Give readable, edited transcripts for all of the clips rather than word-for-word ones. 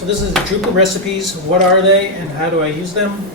So this is Drupal recipes. What are they and how do I use them?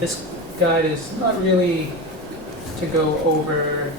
This guide is not really to go over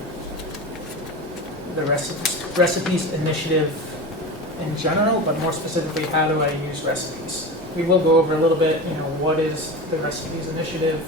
the recipes initiative in general, but more specifically, how do I use recipes? We will go over a little bit, what is the recipes initiative,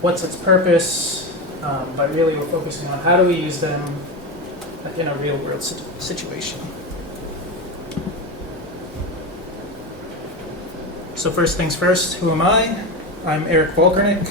what's its purpose, but really we're focusing on how do we use them in a real world situation. So first things first, who am I? I'm Eric Volkernick.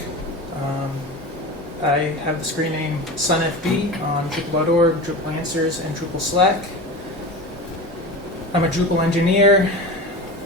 I have the screen name SunFB on Drupal.org, Drupal Answers, and Drupal Slack. I'm a Drupal engineer,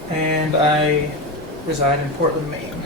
and I reside in Portland, Maine.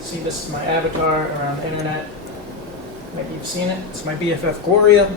See, this is my avatar around the internet. Maybe you've seen it. It's my BFF Gloria.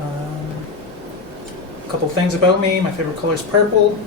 A couple things about me. My favorite color is purple.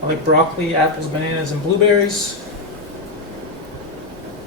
I like broccoli, apples, bananas, and blueberries.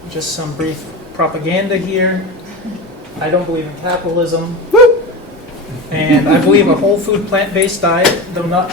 Just some brief propaganda here. I don't believe in capitalism. And I believe a whole food plant-based diet, though not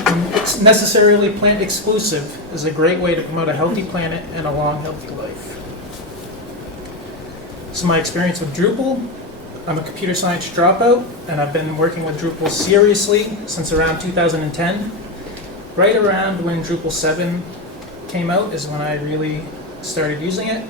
necessarily plant exclusive, is a great way to promote a healthy planet and a long, healthy life. So my experience with Drupal, I'm a computer science dropout, and I've been working with Drupal seriously since around 2010. Right around when Drupal 7 came out is when I really started using it.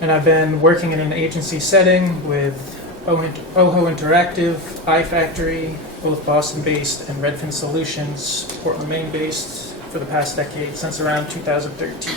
And I've been working in an agency setting with Oho Interactive, iFactory, both Boston-based, and Redfin Solutions, Portland, Maine-based, for the past decade, since around 2013.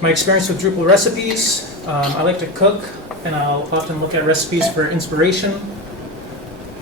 My experience with Drupal recipes, I like to cook, and I'll often look at recipes for inspiration.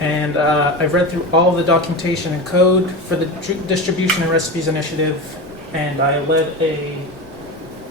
And I've read through all of the documentation and code for the Distribution and Recipes Initiative, and I led a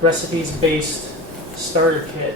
recipes-based starter kit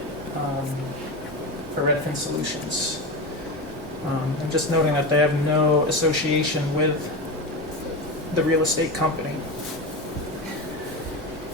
for Redfin Solutions. I'm just noting that they have no association with the real estate company.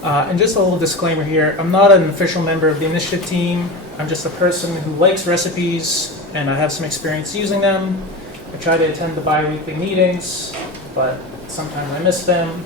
And just a little disclaimer here, I'm not an official member of the initiative team. I'm just a person who likes recipes, and I have some experience using them. I try to attend the bi-weekly meetings, but sometimes I miss them.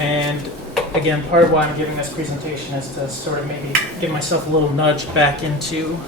And again, part of why I'm giving this presentation is to sort of maybe give myself a little nudge back into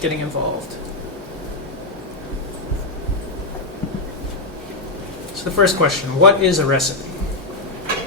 getting involved. So the first question, what is a recipe?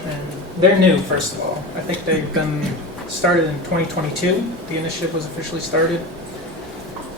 And they're new, first of all. I think they've been started in 2022. The initiative was officially started.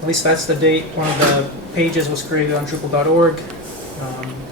At least that's the date one of the pages was created on Drupal.org.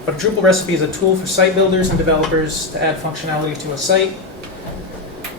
But a Drupal recipe is a tool for site builders and developers to add functionality to a site.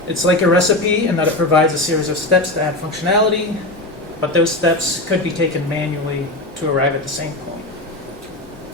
It's like a recipe in that it provides a series of steps to add functionality, but those steps could be taken manually to arrive at the same point.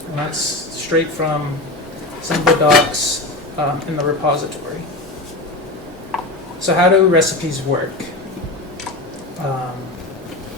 And that's straight from some of the docs in the repository. So how do recipes work?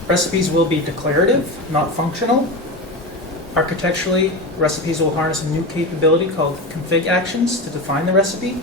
Recipes will be declarative, not functional. Architecturally, recipes will harness a new capability called config actions to define the recipe.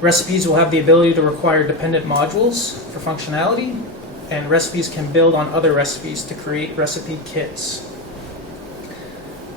Recipes will have the ability to require dependent modules for functionality, and recipes can build on other recipes to create recipe kits.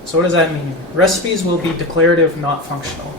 So what does that mean? Recipes will be declarative, not functional.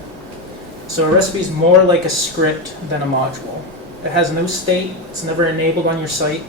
So a recipe is more like a script than a module. It has no state, it's never enabled on your site.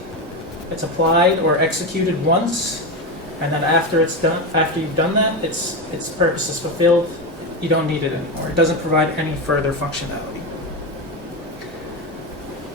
It's applied or executed once, and then after you've done that, its purpose is fulfilled. You don't need it anymore. It doesn't provide any further functionality.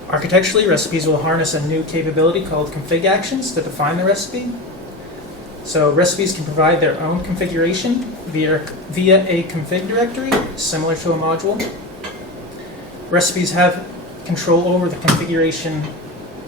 Architecturally, recipes will harness a new capability called config actions to define the recipe. So recipes can provide their own configuration via a config directory, similar to a module. Recipes have control over the configuration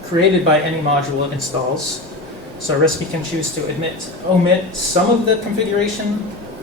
created by any module it installs. So a recipe can choose to omit some of the configuration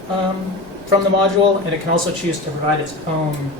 from the module, and it can also choose to provide its own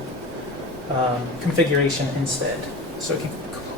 configuration instead. So it can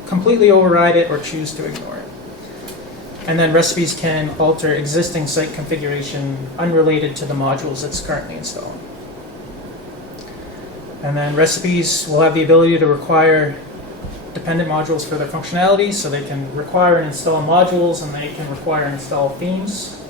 completely override it or choose to ignore it. And then recipes can alter existing site configuration unrelated to the modules it's currently installing. And then recipes will have the ability to require dependent modules for their functionality, so they can require and install modules, and they can require and install themes.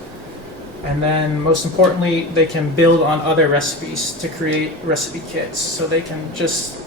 And then most importantly, they can build on other recipes to create recipe kits. So they can just,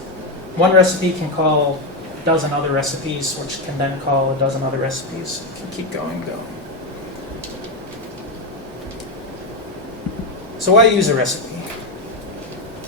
one recipe can call a dozen other recipes, which can then call a dozen other recipes. It can keep going and going. So why use a recipe?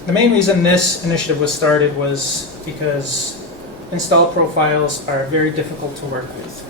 The main reason this initiative was started was because install profiles are very difficult to work with.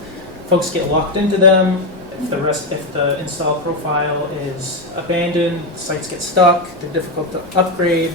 Folks get locked into them. If the install profile is abandoned, sites get stuck, they're difficult to upgrade,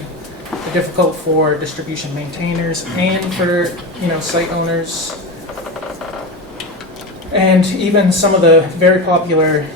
they're difficult for distribution maintainers and for site owners. And even some of the very popular,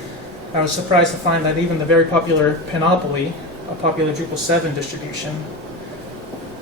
I was surprised to find that even the very popular Panoply, a popular Drupal 7 distribution,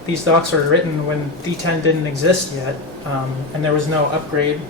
these docs were written when D10 didn't exist yet, and there was no upgrade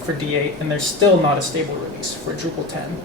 for D8, and there's still not a stable release for Drupal 10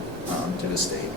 to this date.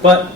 But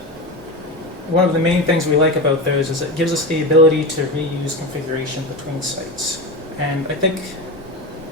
one of the main things we like about those is it gives us the ability to reuse configuration between sites. And I think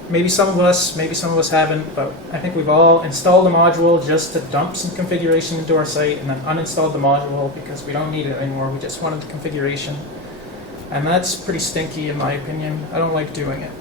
maybe some of us haven't, but I think we've all installed a module just to dump some configuration into our site and then uninstalled the module because we don't need it anymore. We just wanted the configuration. And that's pretty stinky in my opinion. I don't like doing it.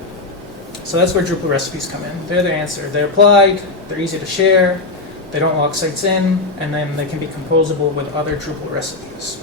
So that's where Drupal recipes come in. They're the answer. They're applied, they're easy to share, they don't lock sites in, and then they can be composable with other Drupal recipes.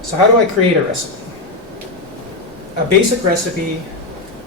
So how do I create a recipe? A basic recipe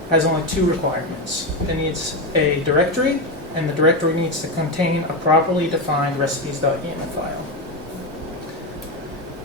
has only two requirements. It needs a directory, and the directory needs to contain a properly defined recipes.yaml file.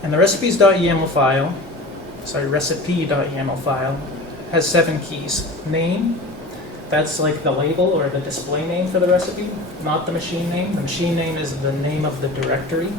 And the recipes.yaml file, recipe.yaml file, has 7 keys. Name, that's like the label or the display name for the recipe, not the machine name. The machine name is the name of the directory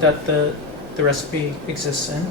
that the recipe exists in.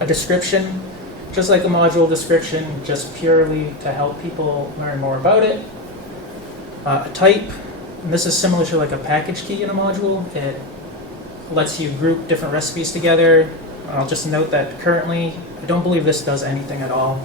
A description, just like a module description, just purely to help people learn more about it. A type, and this is similar to like a package key in a module. It lets you group different recipes together. I'll just note that currently, I don't believe this does anything at all,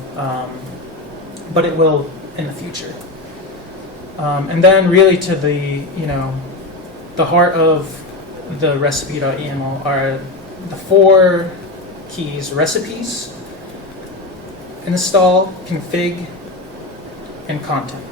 but it will in the future. And then really to the heart of the recipe.yaml are the 4 keys: recipes, install, config, and content.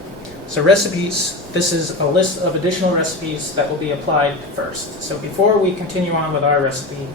So recipes, this is a list of additional recipes that will be applied first. So before we continue on with our recipe,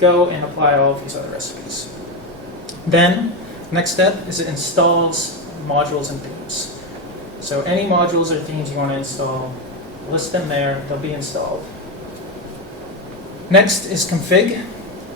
go and apply all of these other recipes. Then, next step is it installs modules and themes. So any modules or themes you want to install, list them there, they'll be installed. Next is config.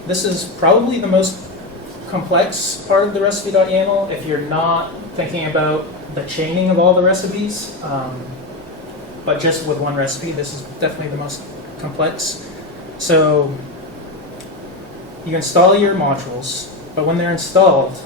This is probably the most complex part of the recipe.yaml if you're not thinking about the chaining of all the recipes, but just with one recipe, this is definitely the most complex. So you install your modules, but when they're installed,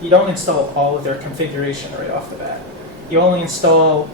you don't install all of their configuration right off the bat. You only install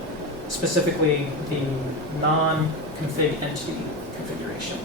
specifically the non-config entity configuration.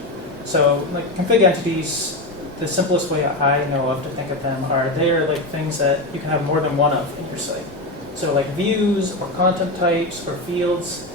So like config entities, the simplest way I know of to think of them are they're like things that you can have more than one of in your site. So like views or content types or fields,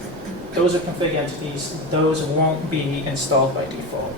those are config entities. Those won't be installed by default.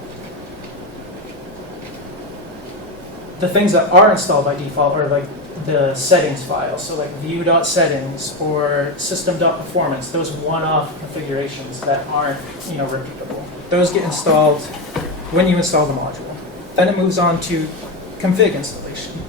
The things that are installed by default are like the settings files, so like view.settings or system.performance, those one-off configurations that aren't repeatable. Those get installed when you install the module. Then it moves on to config installation.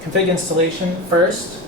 Config installation first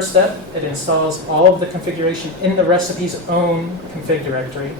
step, it installs all of the configuration in the recipe's own config directory.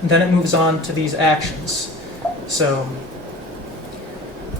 And then it moves on to these actions. So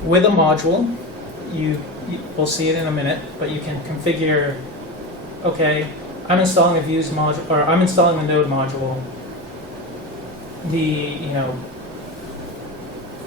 with a module, we'll see it in a minute, but you can configure, okay, I'm installing a views module, or I'm installing the node module. The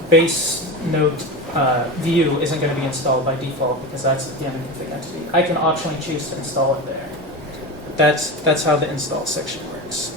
base node view isn't going to be installed by default because that's the end config entity. I can optionally choose to install it there. But that's how the install section works.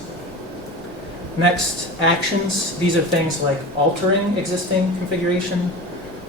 Next, actions. These are things like altering existing configuration,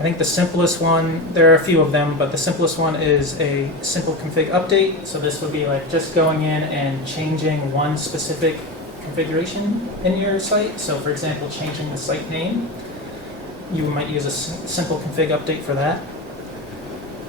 I think the simplest one, there are a few of them, but the simplest one is a simple config update. So this would be like just going in and changing one specific configuration in your site. So for example, changing the site name. You might use a simple config update for that.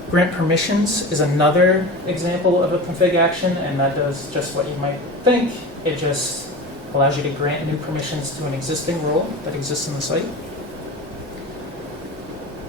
Grant permissions is another example of a config action, and that does just what you might think. It just allows you to grant new permissions to an existing role that exists in the site.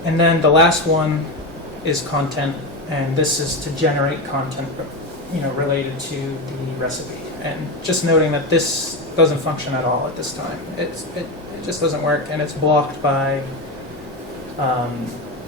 And then the last one is content, and this is to generate content, related to the recipe. And just noting that this doesn't function at all at this time. It just doesn't work, and it's blocked by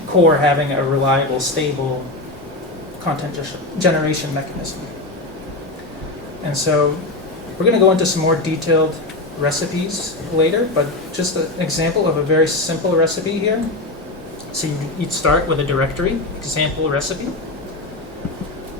core having a reliable, stable content generation mechanism. And so we're going to go into some more detailed recipes later, but just an example of a very simple recipe here. So you'd start with a directory, example recipe.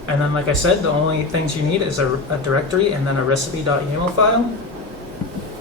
And then, like I said, the only things you need is a directory and then a recipe.yaml file.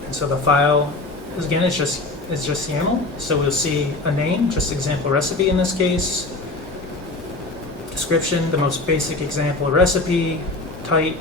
And so the file, again, is just YAML. So we'll see a name, just example recipe in this case. Description, the most basic example recipe. Type,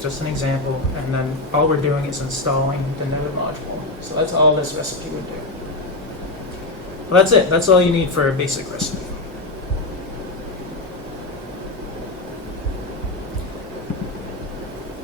just an example. And then all we're doing is installing the node module. So that's all this recipe would do. Well, that's it. That's all you need for a basic recipe.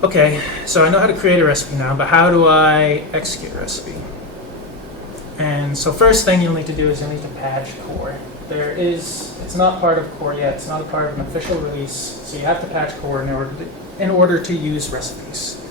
Okay, so I know how to create a recipe now, but how do I execute a recipe? And so first thing you'll need to do is you'll need to patch core. It's not part of core yet. It's not a part of an official release, so you have to patch core in order to use recipes.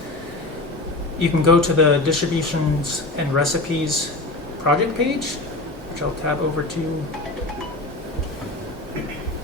You can go to the distributions and recipes project page, which I'll tab over to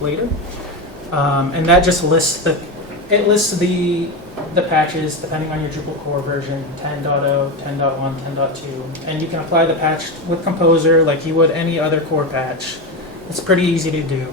later. And that just lists the patches depending on your Drupal core version, 10.0, 10.1, 10.2, and you can apply the patch with Composer like you would any other core patch. It's pretty easy to do.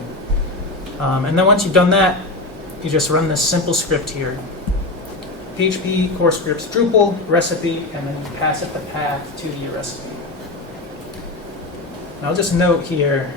And then once you've done that, you just run this simple script here. PHP core scripts Drupal recipe, and then you pass it the path to your recipe. And I'll just note here,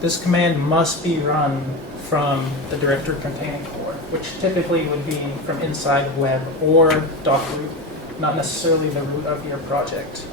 this command must be run from the directory containing core, which typically would be from inside web or doc root, not necessarily the root of your project.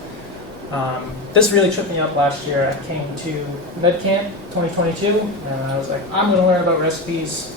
This really tripped me up last year. I came to MedCamp 2022, and I was like, I'm going to learn about recipes.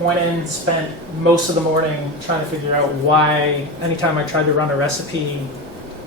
Went in, spent most of the morning trying to figure out why anytime I tried to run a recipe,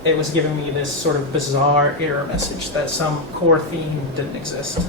it was giving me this sort of bizarre error message that some core theme didn't exist.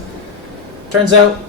Turns out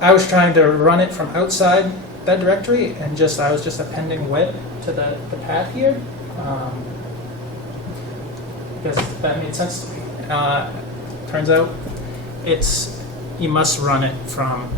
I was trying to run it from outside that directory, and I was just appending web to the path here, because that made sense to me. Turns out you must run it from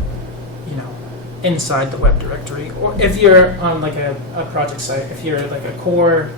inside the web directory, or if you're on like a project site, if you're like a core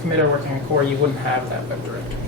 committer working in core, you wouldn't have that web directory.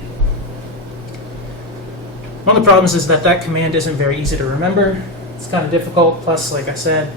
One of the problems is that command isn't very easy to remember. It's kind of difficult, plus, like I said,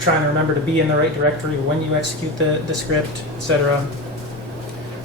trying to remember to be in the right directory when you execute the script, etc.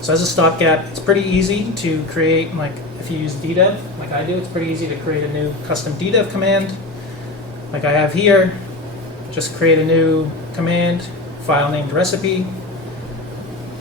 So as a stopgap, it's pretty easy to create, like if you use ddev, like I do, it's pretty easy to create a new custom ddev command, like I have here. Just create a new command, file named recipe,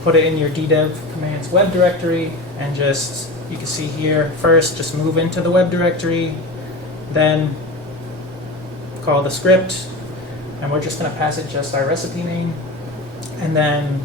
put it in your ddev commands web directory, and you can see here, first just move into the web directory, then call the script, and we're just going to pass it just our recipe name. And then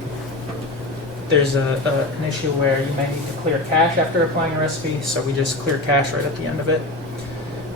there's an issue where you may need to clear cache after applying a recipe, so we just clear cache right at the end of it.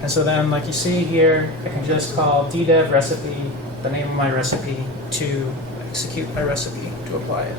And so then, like you see here, I can just call ddev recipe, the name of my recipe, to execute my recipe, to apply it.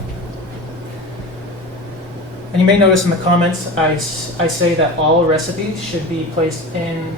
And you may notice in the comments, I say that all recipes should be placed in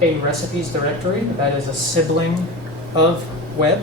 a recipes directory that is a sibling of web.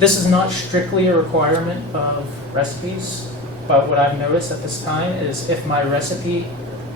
This is not strictly a requirement of recipes, but what I've noticed at this time is if my recipe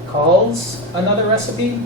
calls another recipe,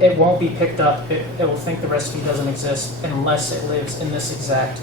it won't be picked up. It will think the recipe doesn't exist unless it lives in this exact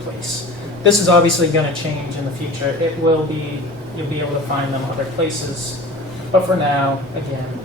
place. This is obviously going to change in the future. You'll be able to find them other places, But for now, again,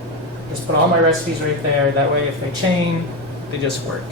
just put all my recipes right there. That way if they chain, they just work.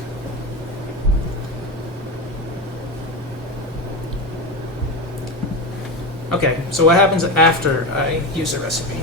Okay, so what happens after I use a recipe?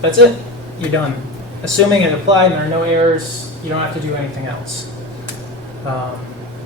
That's it. You're done. Assuming it applied and there are no errors, you don't have to do anything else.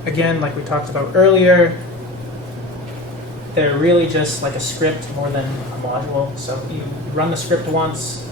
Again, like we talked about earlier, they're really just like a script more than a module. So you run the script once,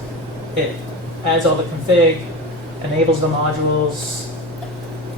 it adds all the config, enables the modules,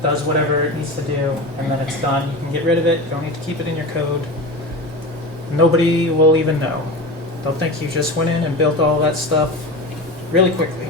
does whatever it needs to do, and then it's done. You can get rid of it. You don't need to keep it in your code. Nobody will even know. They'll think you just went in and built all that stuff really quickly.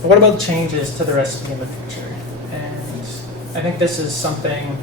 But what about changes to the recipe in the future? And I think this is something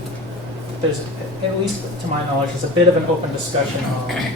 there's, at least to my knowledge, is a bit of an open discussion on.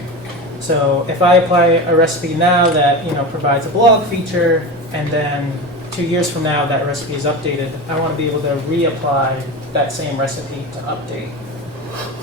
So if I apply a recipe now that provides a blog feature, and then 2 years from now that recipe is updated, I want to be able to reapply that same recipe to update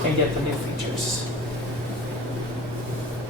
and get the new features.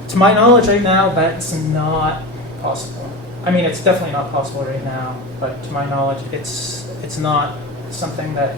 To my knowledge right now, that's not possible. I mean, it's definitely not possible right now, but to my knowledge, it's not something that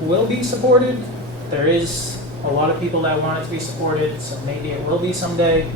will be supported. There is a lot of people that want it to be supported, so maybe it will be someday.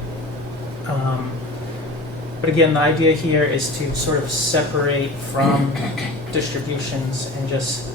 But again, the idea here is to sort of separate from distributions and just,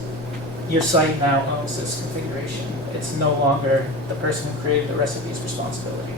your site now owns this configuration. It's no longer the person who created the recipe's responsibility.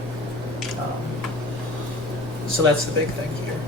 So that's the big thing here.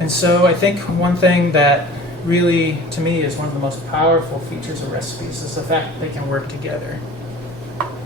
And so I think one thing that really, to me, is one of the most powerful features of recipes is the fact that they can work together.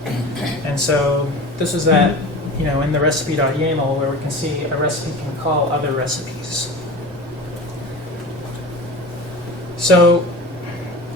And so this is that, in the recipe.yaml, where we can see a recipe can call other recipes. So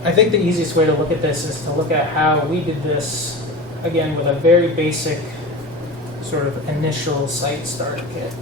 I think the easiest way to look at this is to look at how we did this, again, with a very basic sort of initial site starter kit.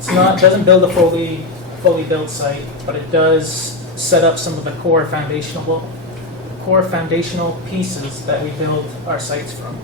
It doesn't build a fully built site, but it does set up some of the core foundational pieces that we build our sites from.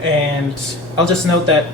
And I'll just note that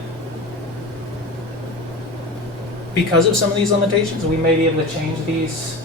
because of some of these limitations, we may be able to change these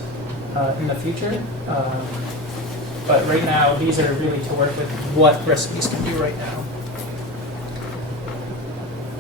in the future. But right now, these are really to work with what recipes can do right now.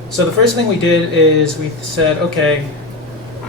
So the first thing we did is we said, okay,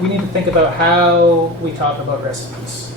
we need to think about how we talk about recipes.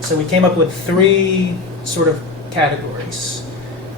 So we came up with 3 sort of categories.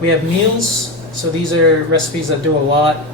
We have meals, so these are recipes that do a lot.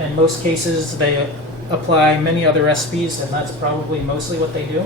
In most cases, they apply many other recipes, and that's probably mostly what they do.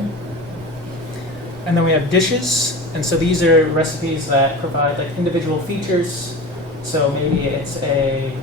And then we have dishes, and so these are recipes that provide like individual features. So maybe it's a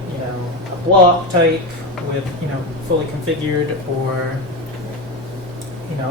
block type with fully configured, or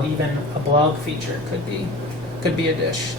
even a blog feature could be a dish.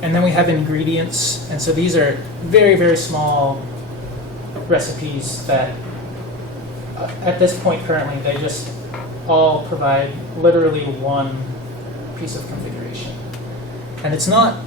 And then we have ingredients, and so these are very, very small recipes that at this point currently they just all provide literally one piece of configuration. And it's not,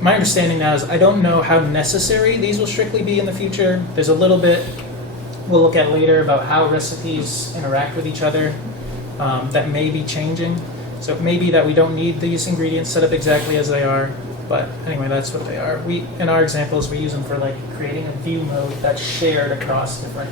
my understanding now is I don't know how necessary these will strictly be in the future. There's a little bit we'll look at later about how recipes interact with each other that may be changing. So it may be that we don't need these ingredients set up exactly as they are, but anyway, that's what they are. In our examples, we use them for like creating a view mode that's shared across different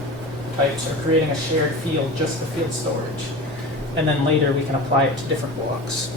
types, or creating a shared field, just the field storage. And then later we can apply it to different blocks.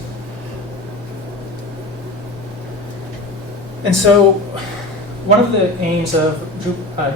And so one of the aims of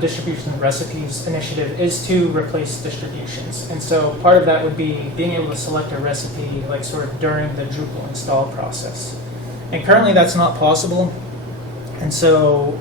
Distribution Recipes Initiative is to replace distributions. And so part of that would be being able to select a recipe like sort of during the Drupal install process. And currently that's not possible. And so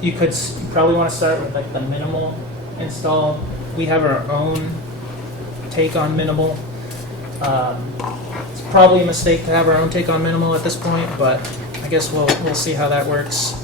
you probably want to start with like the minimal install. We have our own take on minimal. It's probably a mistake to have our own take on minimal at this point, but I guess we'll see how that works.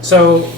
So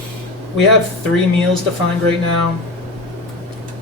we have 3 meals defined right now.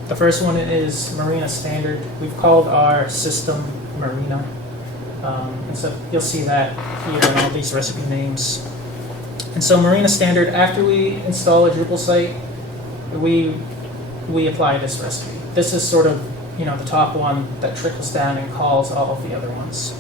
The first one is Marina Standard. We've called our system Marina. And so you'll see that here in all these recipe names. And so Marina Standard, after we install a Drupal site, we apply this recipe. This is sort of, you know, the top one that trickles down and calls all of the other ones.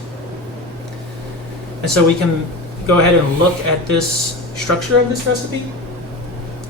And so we can go ahead and look at this structure of this recipe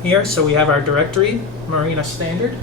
here. So we have our directory, Marina Standard,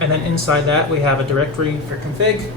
and then inside that we have a directory for config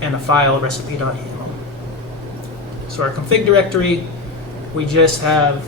and a file, recipe.yaml. So our config directory, we just have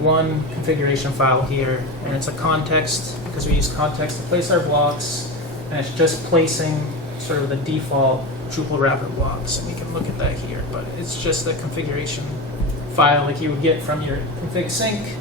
one configuration file here, and it's a context, because we use context to place our blocks, and it's just placing sort of the default Drupal wrapper blocks, and we can look at that here, but it's just a configuration file like you would get from your config sync.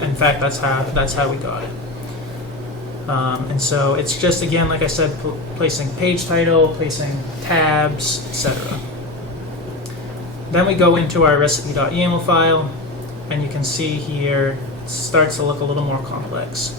In fact, that's how we got it. And so it's just, again, like I said, placing page title, placing tabs, etc. Then we go into our recipe.yaml file, and you can see here it starts to look a little more complex.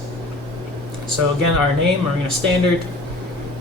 So again, our name, Marina Standard.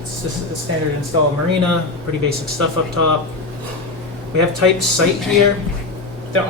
It's just a standard install Marina, pretty basic stuff up top. We have type site here. There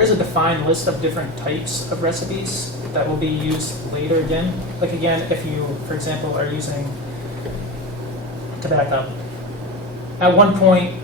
is a defined list of different types of recipes that will be used later again. Like again, if you, for example, are using, to back up, at one point,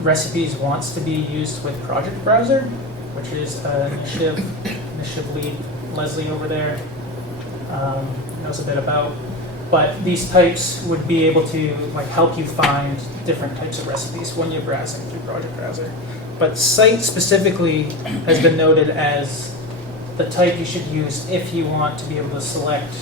recipes wants to be used with Project Browser, which is initiative lead Leslie over there knows a bit about. But these types would be able to like help you find different types of recipes when you're browsing through Project Browser. But site specifically has been noted as the type you should use if you want to be able to select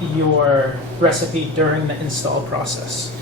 your recipe during the install process.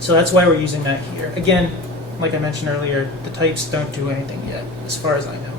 So that's why we're using that here. Again, like I mentioned earlier, the types don't do anything yet, as far as I know.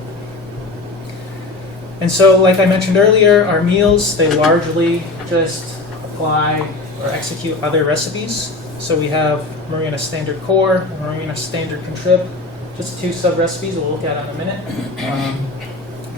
And so, like I mentioned earlier, our meals, they largely just apply or execute other recipes. So we have Marina Standard Core and Marina Standard Contrib, just two sub-recipes we'll look at in a minute.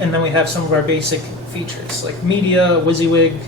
And then we have some of our basic features, like media, WYSIWYG,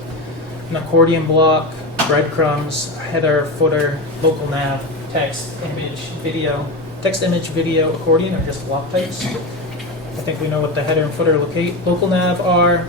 an accordion block, breadcrumbs, header, footer, local nav, text, image, video. Text, image, video, accordion are just block types. I think we know what the header and footer local nav are,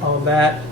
all of that.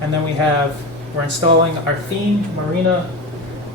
And then we're installing our theme, Marina,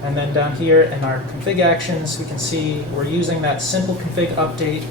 and then down here in our config actions, we can see we're using that simple config update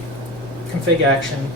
config action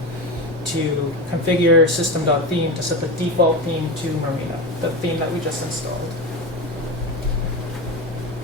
to configure system.theme to set the default theme to Marina, the theme that we just installed.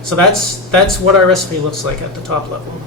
So that's what our recipe looks like at the top level.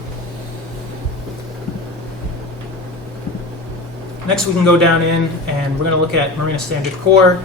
Next we can go down in and we're going to look at Marina Standard Core.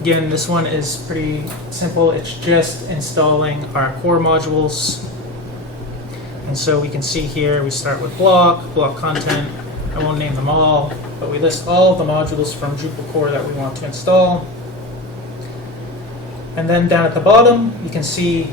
Again, this one is pretty simple. It's just installing our core modules. And so we can see here we start with block content. I won't name them all, but we list all the modules from Drupal core that we want to install. And then down at the bottom, you can see,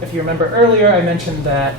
if you remember earlier, I mentioned that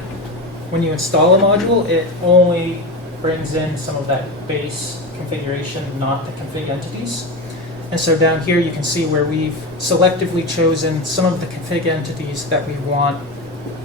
when you install a module, it only brings in some of that base configuration, not the config entities. And so down here, you can see where we've selectively chosen some of the config entities that we want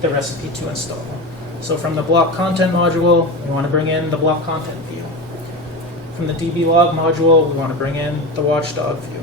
the recipe to install. So from the block content module, we want to bring in the block content view. From the dblog module, we want to bring in the watchdog view.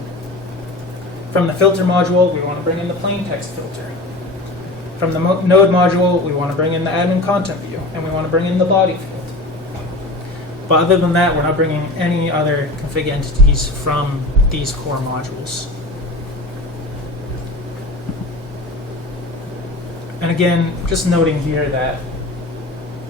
From the filter module, we want to bring in the plain text filter. From the node module, we want to bring in the admin content view, and we want to bring in the body field. But other than that, we're not bringing any other config entities from these core modules. And again, just noting here that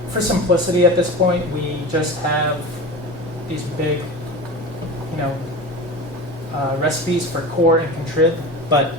for simplicity at this point, we just have these big, recipes for core and contrib, but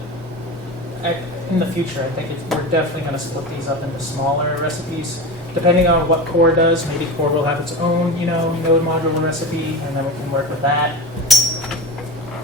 in the future, I think we're definitely going to split these up into smaller recipes. Depending on what core does, maybe core will have its own, node module recipe, and then we can work with that.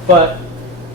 But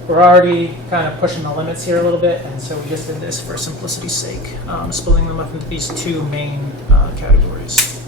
we're already kind of pushing the limits here a little bit, and so we just did this for simplicity's sake, splitting them up into these two main categories.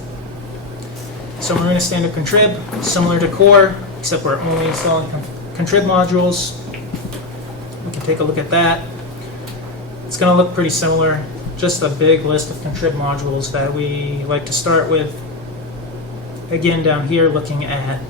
So Marina Standard Contrib, similar to core, except we're only installing contrib modules. We can take a look at that. It's going to look pretty similar, just a big list of contrib modules that we like to start with. Again, down here, looking at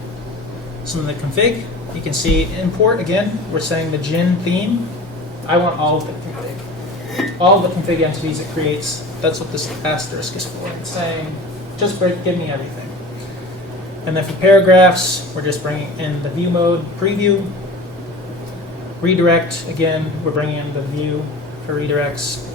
some of the config, you can see import. Again, we're saying the gin theme. I want all of the config. All of the config entities it creates. That's what this asterisk is for. It's saying, just give me everything. And then for paragraphs, we're just bringing in the view mode preview. Redirect, again, we're bringing in the view for redirects.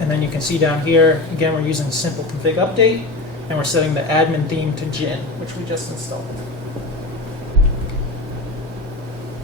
And then you can see down here, again, we're using simple config update, and we're setting the admin theme to gin, which we just installed.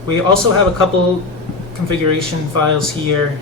We also have a couple configuration files here.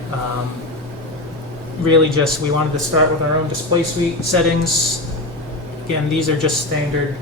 Really just, we wanted to start with our own display suite settings. Again, these are just standard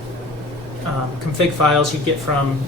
config files you get from,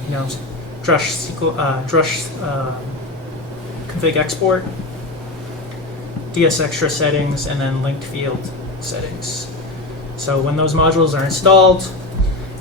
Drush config export, DS extra settings, and then linked field settings. So when those modules are installed,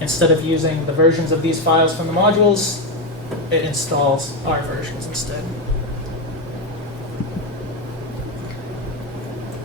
instead of using the versions of these files from the modules, it installs our versions instead.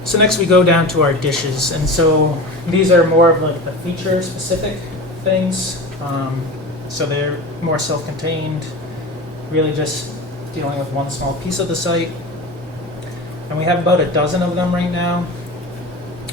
So next we go down to our dishes, and so these are more of like the feature specific things. So they're more self-contained, really just dealing with one small piece of the site. And we have about a dozen of them right now,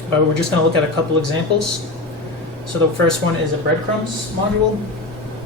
but we're just going to look at a couple examples. So the first one is a breadcrumbs module,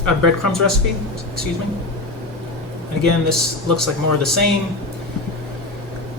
a breadcrumbs recipe, excuse me. And again, this looks like more of the same.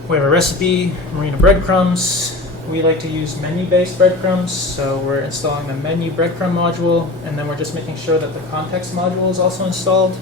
We have a recipe, marina breadcrumbs. We like to use menu-based breadcrumbs, so we're installing the menu breadcrumb module, and then we're just making sure that the context module is also installed.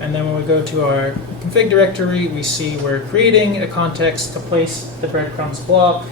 And then when we go to our config directory, we see we're creating a context to place the breadcrumbs block,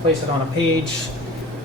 place it on a page,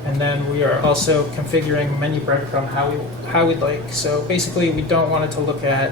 and then we are also configuring menu breadcrumb how we'd like. So basically, we don't want it to look at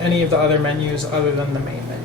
any of the other menus other than the main menu.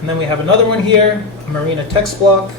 And then we have another one here, a marina text block.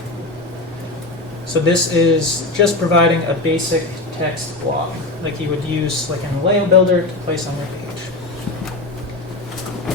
So this is just providing a basic text block, like you would use like in a layout builder to place on your page.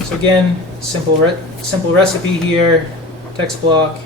So again, simple recipe here, text block.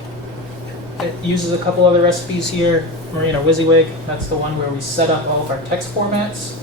It uses a couple other recipes here. Marina WYSIWYG, that's the one where we set up all of our text formats.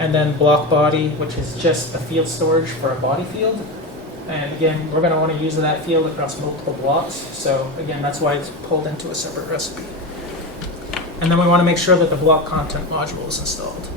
And then block body, which is just the field storage for a body field. And again, we're going to want to use that field across multiple blocks. So again, that's why it's pulled into a separate recipe. And then we want to make sure that the block content module is installed.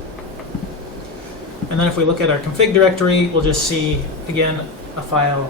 And then if we look at our config directory, we'll just see, again, a file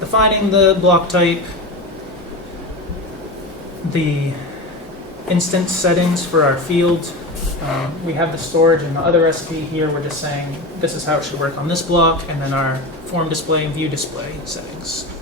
defining the block type, the instance settings for our field. We have the storage in the other recipe here. We're just saying this is how it should work on this block, and then our form display and view display settings.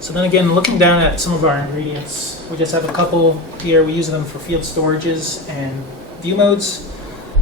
So then again, looking down at some of our ingredients, we just have a couple here. We use them for field storages and view modes.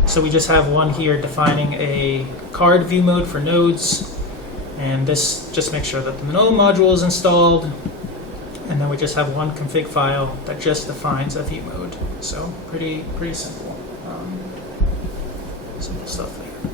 So we just have one here defining a card view mode for nodes, and this just makes sure that the node module is installed. And then we just have one config file that just defines a view mode. So pretty simple, simple stuff there.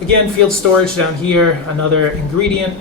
Again, field storage down here, another ingredient.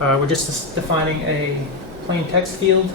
We're just defining a plain text field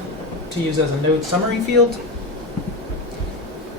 to use as a node summary field.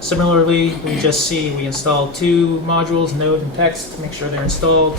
Similarly, we just see we install two modules, node and text, to make sure they're installed.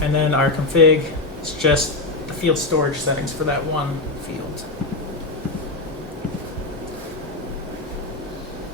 And then our config is just the field storage settings for that one field.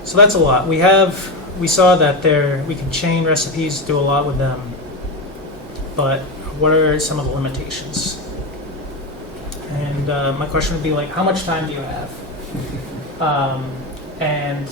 So that's a lot. We saw that we can chain recipes, do a lot with them, but what are some of the limitations? And my question would be like, how much time do you have? And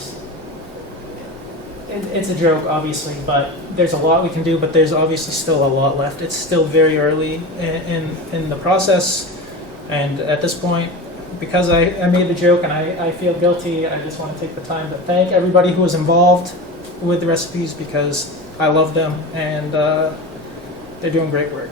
it's a joke, obviously, but there's a lot we can do, but there's obviously still a lot left. It's still very early in the process, and at this point, because I made the joke and I feel guilty, I just want to take the time to thank everybody who was involved with the recipes, because I love them, and they're doing great work.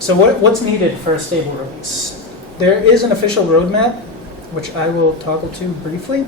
So what's needed for a stable release? There is an official roadmap, which I will toggle to briefly.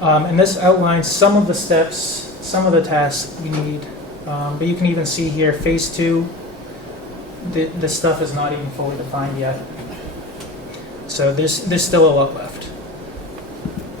And this outlines some of the steps, some of the tasks we need. But you can even see here, phase 2, this stuff is not even fully defined yet. So there's still a lot left.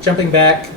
Jumping back,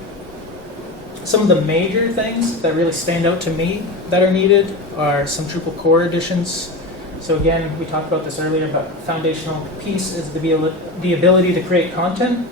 some of the major things that really stand out to me that are needed are some Drupal core additions. So again, we talked about this earlier, but foundational piece is the ability to create content.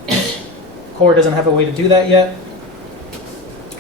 Core doesn't have a way to do that yet.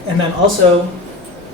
And then also,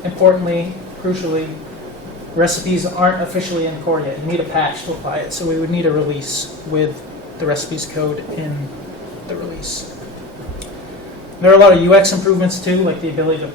importantly, crucially, recipes aren't officially in core yet. You need a patch to apply it, so we would need a release with the recipes code in the release. There are a lot of UX improvements too, like the ability to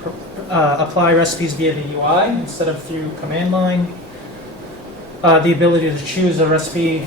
apply recipes via the UI instead of through command line. The ability to choose a recipe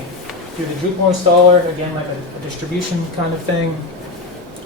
through the Drupal installer, again, like a distribution kind of thing.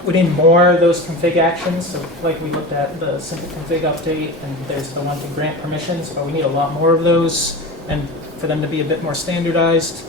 We need more of those config actions, so like we looked at the simple config update, and there's the one to grant permissions, but we need a lot more of those, and for them to be a bit more standardized.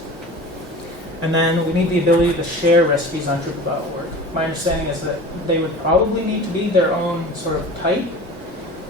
And then we need the ability to share recipes on Drupal.org. My understanding is that they would probably need to be their own sort of type,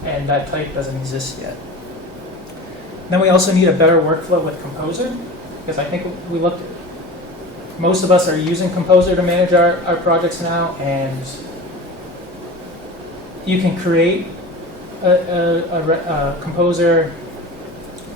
and that type doesn't exist yet. Then we also need a better workflow with Composer, because I think we looked at, most of us are using Composer to manage our projects now, and you can create a Composer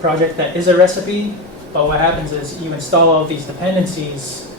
project that is a recipe, but what happens is you install all of these dependencies,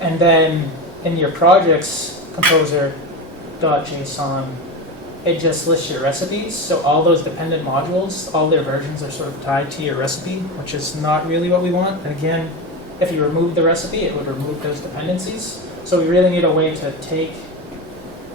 and then in your project's composer.json, it just lists your recipes. So all those dependent modules, all their versions are sort of tied to your recipe, which is not really what we want. And again, if you remove the recipe, it would remove those dependencies. So we really need a way to take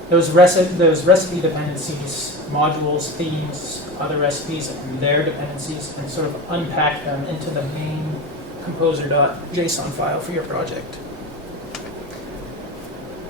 those recipe dependencies, modules, themes, other recipes, and their dependencies, and sort of unpack them into the main composer.json file for your project.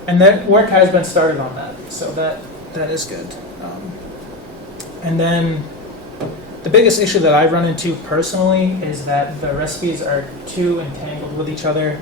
And that work has been started on that, so that is good. And then the biggest issue that I've run into personally is that the recipes are too entangled with each other.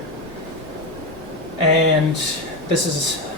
And this is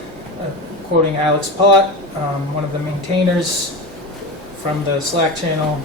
quoting Alex Pott, one of the maintainers from the Slack channel.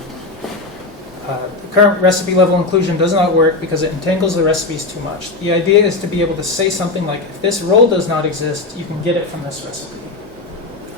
The current recipe level inclusion does not work because it entangles the recipes too much. The idea is to be able to say something like, if this role does not exist, you can get it from this recipe.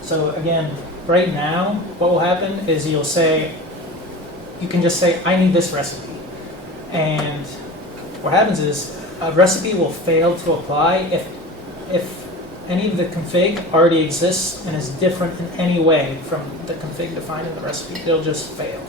So again, right now, what will happen is you can just say, I need this recipe. And what happens is a recipe will fail to apply if any of the config already exists and is different in any way from the config defined in the recipe. It'll just fail.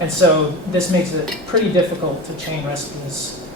And so this makes it pretty difficult to chain recipes.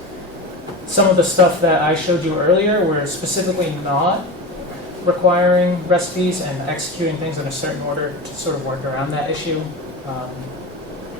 Some of the stuff that I showed you earlier were specifically not requiring recipes and executing things in a certain order to sort of work around that issue.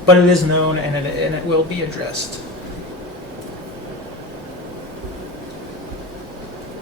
But it is known and it will be addressed.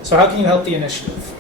So how can you help the initiative?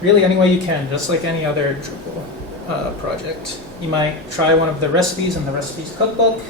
Really any way you can, just like any other Drupal project. You might try one of the recipes in the recipes cookbook.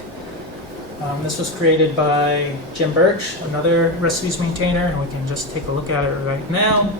This was created by Jim Birch, another recipes maintainer, and we can just take a look at it right now.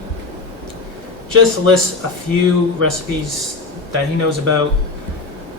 Just lists a few recipes that he knows about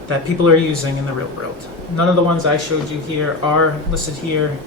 that people are using in the real world. None of the ones I showed you here are listed here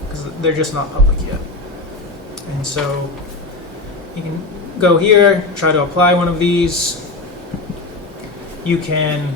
because they're just not public yet. And so you can go here, try to apply one of these. You can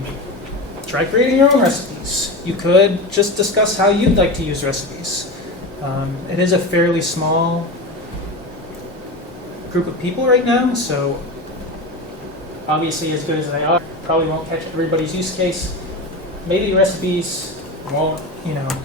try creating your own recipes. You could just discuss how you'd like to use recipes. It is a fairly small group of people right now, so obviously as good as they are, probably won't catch everybody's use case. Maybe recipes won't,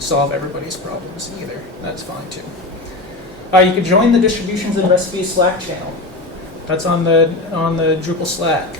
solve everybody's problems either. That's fine too. You could join the distributions and recipes Slack channel. That's on the Drupal Slack.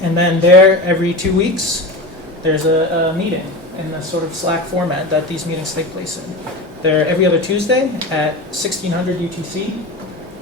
And then there, every 2 weeks, there's a meeting in the sort of Slack format that these meetings take place in. They're every other Tuesday at 1600 UTC.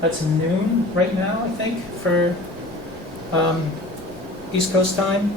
That's noon right now, I think, for East Coast time.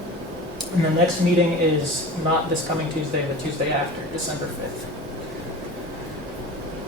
And the next meeting is not this coming Tuesday, the Tuesday after, December 5th.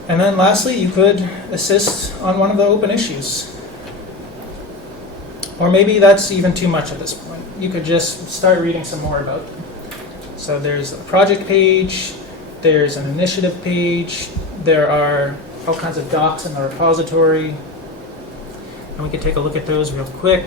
And then lastly, you could assist on one of the open issues. Or maybe that's even too much at this point. You could just start reading some more about them. So there's a project page, there's an initiative page, there are all kinds of docs in the repository, and we could take a look at those real quick.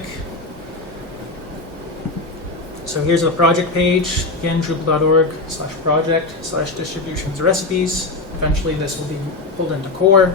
So here's the project page, again, drupal.org/project/distributions-recipes. Eventually this will be pulled into core.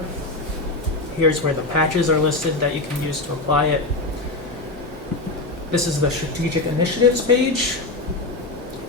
Here's where the patches are listed that you can use to apply it. This is the strategic initiatives page.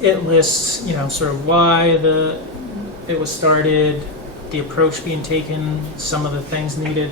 It lists, sort of why it was started, the approach being taken, some of the things needed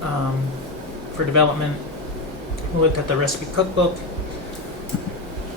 for development. We looked at the recipe cookbook.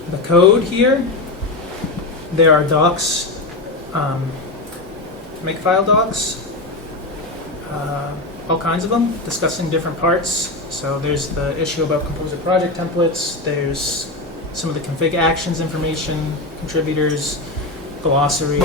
The code here, there are docs, makefile docs, all kinds of them, discussing different parts. So there's the issue about composer project templates, there's some of the config actions information, contributors, glossary,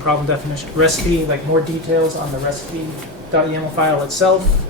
problem definition, recipe, like more details on the recipe.yaml file itself.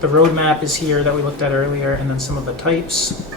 The roadmap is here that we looked at earlier, and then some of the types.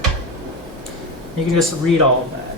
You can just read all of that.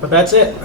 But that's it.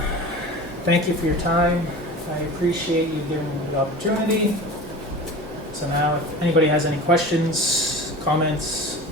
Thank you for your time. I appreciate you giving me the opportunity. So now, if anybody has any questions, comments,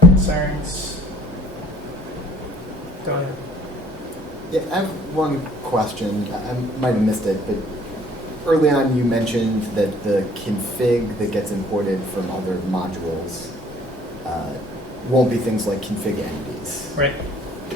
concerns, go ahead. Yeah, I have one question. I might have missed it, but early on you mentioned that the config that gets imported from other modules won't be things like config entities. Right.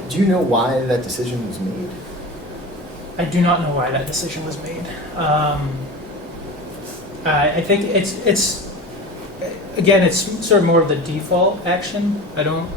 Do you know why that decision was made? I do not know why that decision was made. I think it's again, it's sort of more of the default action. I don't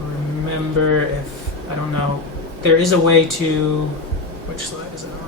remember I don't know. There is a way to, which slide is it on?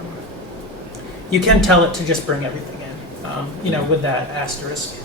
You can tell it to just bring everything in, with that asterisk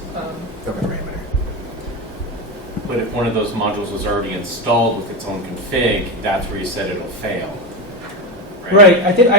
parameter. But if one of those modules was already installed with its own config, that's where you said it'll fail. Right. I think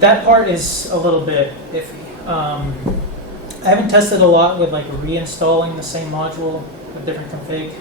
that part is a little bit iffy. I haven't tested a lot with reinstalling the same module with different config,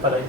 but I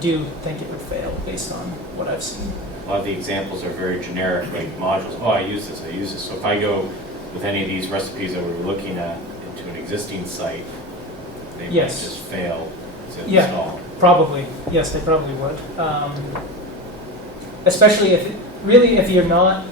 do think it would fail based on what I've seen. A lot of the examples are very generic, like modules. Oh, I use this. So if I go with any of these recipes that we were looking at into an existing site, they might just fail to install. Probably. Yes, they probably would. Especially if you're not,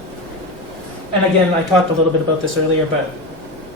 and again, I talked a little bit about this earlier, but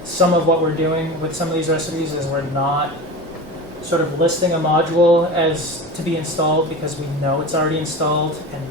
some of what we're doing with some of these recipes is we're not sort of listing a module as to be installed because we know it's already installed and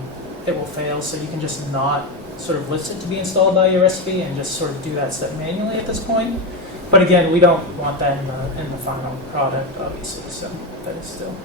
it will fail, so you can just not sort of list it to be installed by your recipe and just sort of do that step manually at this point. But again, we don't want that in the final product, obviously, so that is still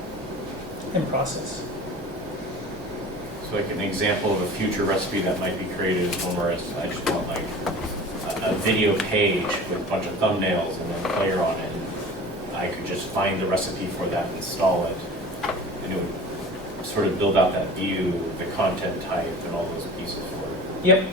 in process. So like an example of a future recipe that might be created is one where I just want a video page with a bunch of thumbnails and then a player on it. And I could just find the recipe for that and install it. And it would sort of build out that view, the content type, and all those pieces for it.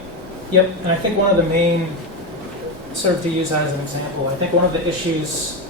Yep. And I think one of the main, sort of to use that as an example, I think one of the issues,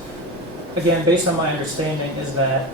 again, based on my understanding, is that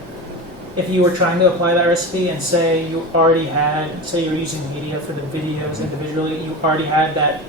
if you were trying to apply that recipe and say you already had, say you're using media for the videos individually, you already had that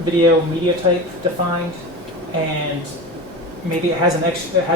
video media type defined, and maybe it has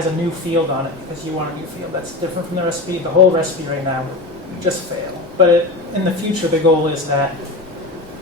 a new field on it because you want a new field that's different from the recipe, the whole recipe right now would just fail. But in the future, the goal is that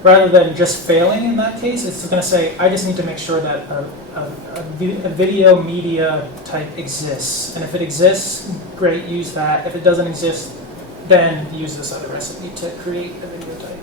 rather than just failing in that case, it's going to say, I just need to make sure that a video media type exists. And if it exists, great, use that. If it doesn't exist, then use this other recipe to create a video type.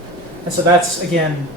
And so that's, again,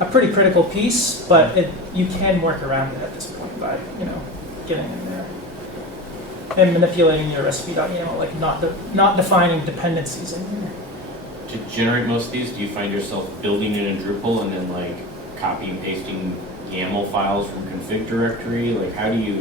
a pretty critical piece, but you can work around it at this point by, getting in there and manipulating your recipe.yaml, like not defining dependencies in here. To generate most of these, do you find yourself building it in Drupal and then copy and pasting YAML files from config directory? How do you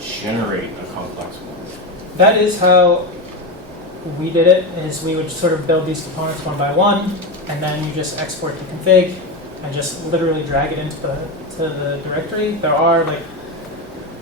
generate a complex one? That is how we did it, is we would sort of build these components one by one, and then you just export the config and just literally drag it into the directory.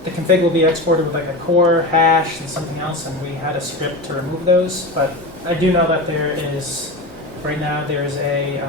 the config will be exported with like a core hash and something else, and we had a script to remove those. But I do know that there is, right now, there is a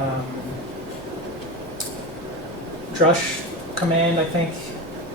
drush command, I think,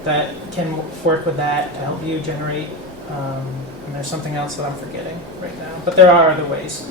that can work with that to help you generate. And there's something else that I'm forgetting right now. But there are other ways.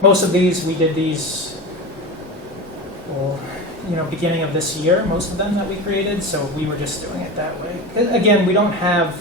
Most of these, we did these, well, beginning of this year, most of them that we created, so we were just doing it that way. Again, we don't have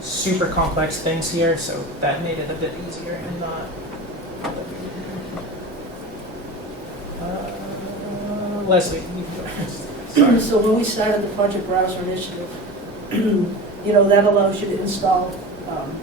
super complex things here, so that made it a bit easier and not. Leslie, you can go. Sorry. So when we started the Project Browser Initiative, that allows you to install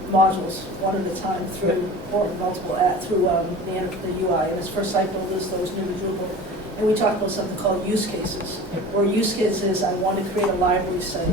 modules one at a time through, or multiple through the UI. And its first cycle is those new to Drupal. And we talked about something called use cases, where use case is I want to create a library site,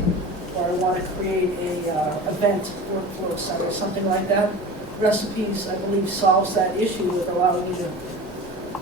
or I want to create a event workflow site, or something like that. Recipes, I believe, solves that issue with allowing you to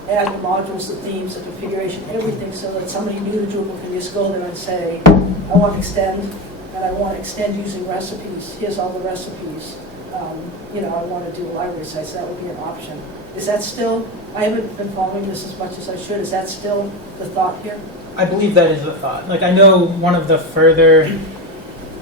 add the modules, the themes, the configuration, everything, so that somebody new to Drupal can just go there and say, I want to extend, and I want to extend using recipes. Here's all the recipes. I want to do a library site, so that would be an option. Is that still, I haven't been following this as much as I should, is that still the thought here? I believe that is the thought. Like, I know one of the further,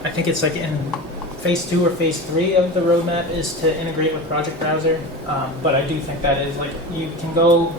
I think it's like in phase 2 or phase 3 of the roadmap is to integrate with Project Browser. But I do think that is like, you can go,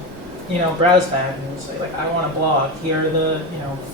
browse that and say like, I want a blog. Here are the,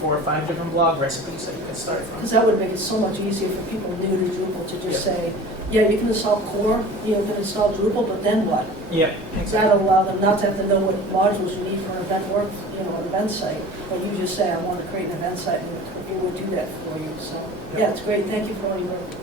4 or 5 different blog recipes that you can start from. Because that would make it so much easier for people new to Drupal to just say, yeah, you can install core, you can install Drupal, but then what? Yeah, exactly. That'll allow them not to have to know what modules you need for an event an event site, but you just say, I want to create an event site, and it will do that for you. So, yeah, it's great. Thank you for all your work.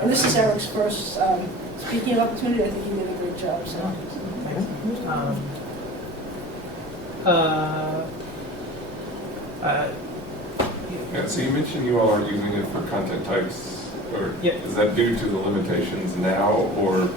And this is Eric's first speaking opportunity. I think he did a great job. So. Yeah, so you mentioned you all are using it for content types, or is that due to the limitations now, or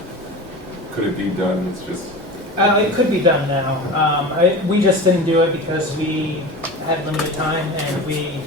could it be done? It's just it could be done now. We just didn't do it because we had limited time and we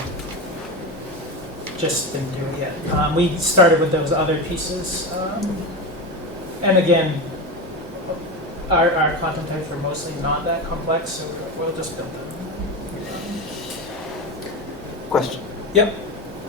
just didn't do it yet. We started with those other pieces, and again, our content types were mostly not that complex, so we'll just build them. Question. Yep.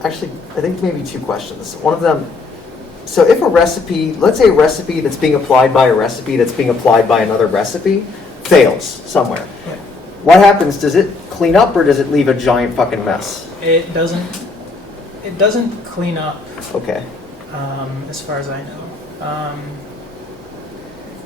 Actually, I think maybe 2 questions. One of them, so if a recipe, let's say a recipe that's being applied by a recipe that's being applied by another recipe fails somewhere. Yeah. What happens? Does it clean up or does it leave a giant fucking mess? It doesn't clean up. Okay. As far as I know.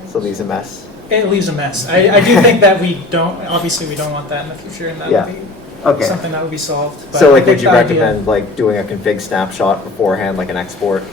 So it leaves a mess. It leaves a mess. I do think that we don't want that in the future, and that would be something that would be solved. But So like, would you recommend like doing a config snapshot beforehand, like an export?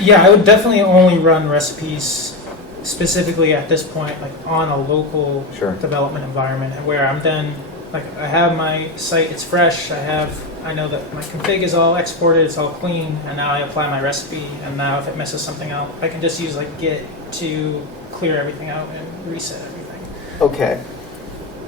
Yeah, I would definitely only run recipes specifically at this point, like on a local development environment, and where I'm then, like, I have my site, it's fresh, I know that my config is all exported, it's all clean, and now I apply my recipe, and now if it messes something up, I can just use like Git to clear everything out and reset everything. Okay,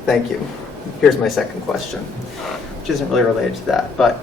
thank you. Here's my second question, which isn't really related to that, but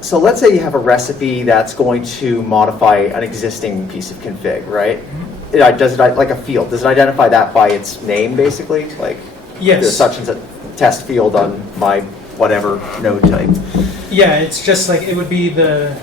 so let's say you have a recipe that's going to modify an existing piece of config, right? Mm-hmm. Does it, like a field, does it identify that by its name, basically? Like, yes. There's such and such test field on my whatever node type. Yeah, it's just like, it would be the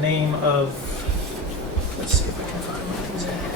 name of, let's see if I can find the example.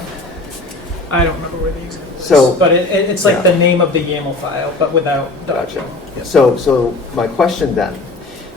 I don't remember where the example is, but it's like the name of the YAML file, but without Gotcha. Yeah. So my question then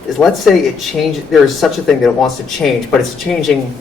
is, let's say it changes, there is such a thing that it wants to change, but it's changing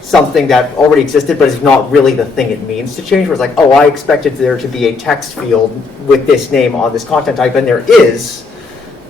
something that already existed, but is not really the thing it means to change, where it's like, oh, I expected there to be a text field with this name on this content type, and there is,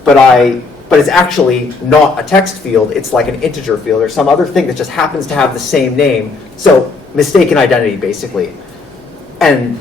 but it's actually not a text field, it's like an integer field or some other thing that just happens to have the same name. So mistaken identity, basically. And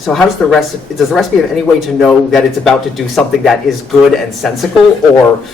so how does the recipe have any way to know that it's about to do something that is good and sensical, or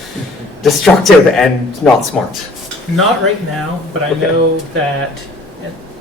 destructive and not smart? Not right now, but I know that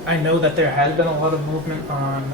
there has been a lot of movement on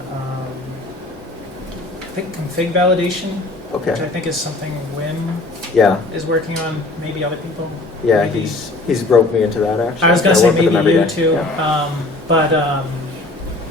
I think config validation which I Okay, think is something Wim yeah, is working on, maybe other people. yeah, maybe- he's broke me into that, actually. I was gonna say work with him maybe every you day. too, Yeah. but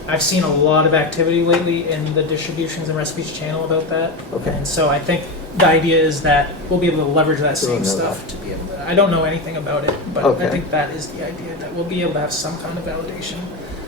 I've seen a lot of activity lately in the distributions and recipes channel about that. Okay. And so I think the idea is that we'll be able to leverage that We'll same know stuff to be able to, I don't know anything about it, but Okay. I think that is the idea, that we'll be able to have some kind of validation.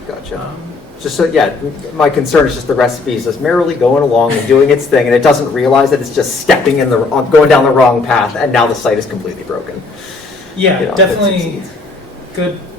Gotcha. Just so, yeah, my concern is just the recipe is just merrily going along and doing its thing, and it doesn't realize that it's just stepping in going down the wrong path, and now the site is completely broken. Yeah, You know, if it definitely succeeds.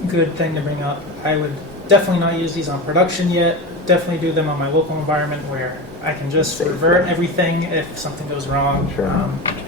good thing to bring up. I would definitely not use these on production yet. Definitely do them on my local environment where I can just Safe, revert yeah. everything if something goes wrong. Sure.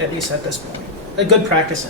At least at this point, a good practice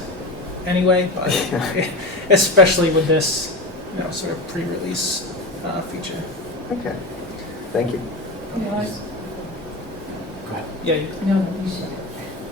anyway, but especially with this, sort of pre-release feature. Okay, thank you. Yeah, you-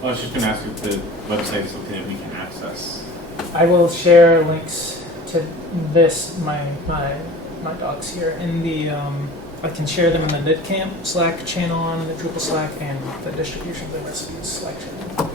I was just gonna ask if the website is something that we can access. I will share links to this, my docs here in the, I can share them in the KnitCamp Slack channel on the Drupal Slack and the distributions and recipes Slack channel.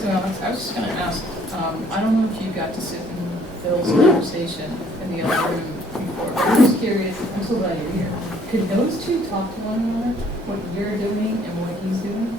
So I was just gonna ask, I don't know if you got to sit in Phil's conversation in the other room before, but I'm just curious, I'm so glad you're here. Could those two talk to one another, what you're doing and what he's doing?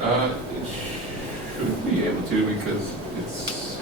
It should be able to because it's,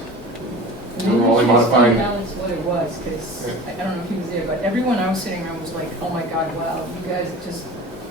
Maybe we're only you should explain modifying. Alex what it was, because I don't know if he was there, but everyone I was sitting around was like, oh my God, wow, you guys just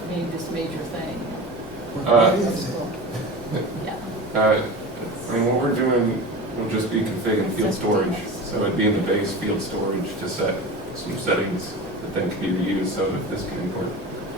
made this major thing. That's cool. Yeah. I mean, what we're doing will just be config and field storage. So it'd be in the base field storage to set some settings that then can be reused. So if this can import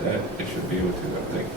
that, it should be able to, I think.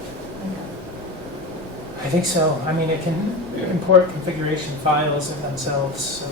I think so. I mean, it can Yeah. import configuration files in themselves, so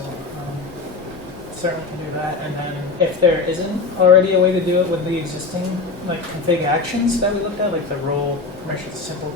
certainly can do that. And then if there isn't already a way to do it with the existing config actions that we looked at, like the role permissions, simple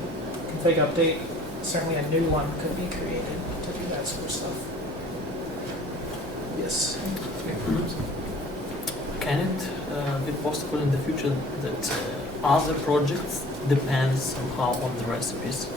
config update, certainly a new one could be created to do that sort of stuff. Yes. Can it be possible in the future that other projects depend somehow on the recipes?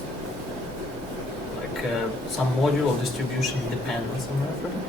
Like some module or distribution depend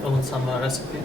on some recipe?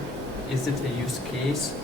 Is it a use case?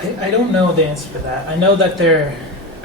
I don't know the answer to that. I know that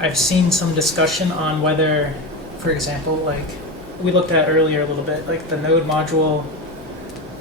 I've seen some discussion on whether, for example, like we looked at earlier a little bit, like the node module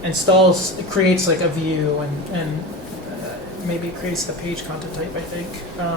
installs, it creates like a view and maybe it creates the page content type, I think.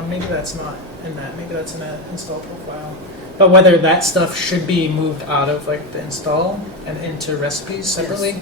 Maybe that's not in that, maybe that's in an install profile. But whether that stuff should be moved out of like the install and into recipes separately,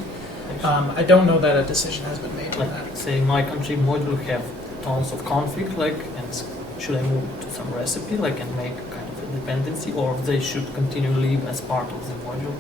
I don't know that a decision has been made on Like that. say my country module have tons of config, and should I move to some recipe, and make kind of a dependency, or they should continue to live as part of the module?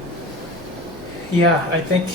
Yeah, I think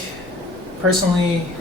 personally,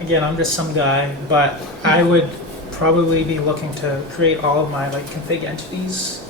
again, I'm just some guy, but I would probably be looking to create all of my config entities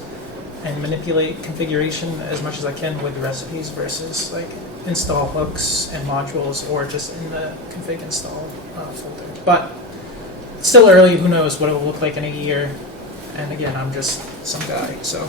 and manipulate configuration as much as I can with the recipes versus install hooks and modules or just in the config install folder. But it's still early, who knows what it will look like in a year. And again, I'm just some guy, so.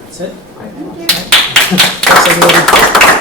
That's it. I- Thanks, everybody.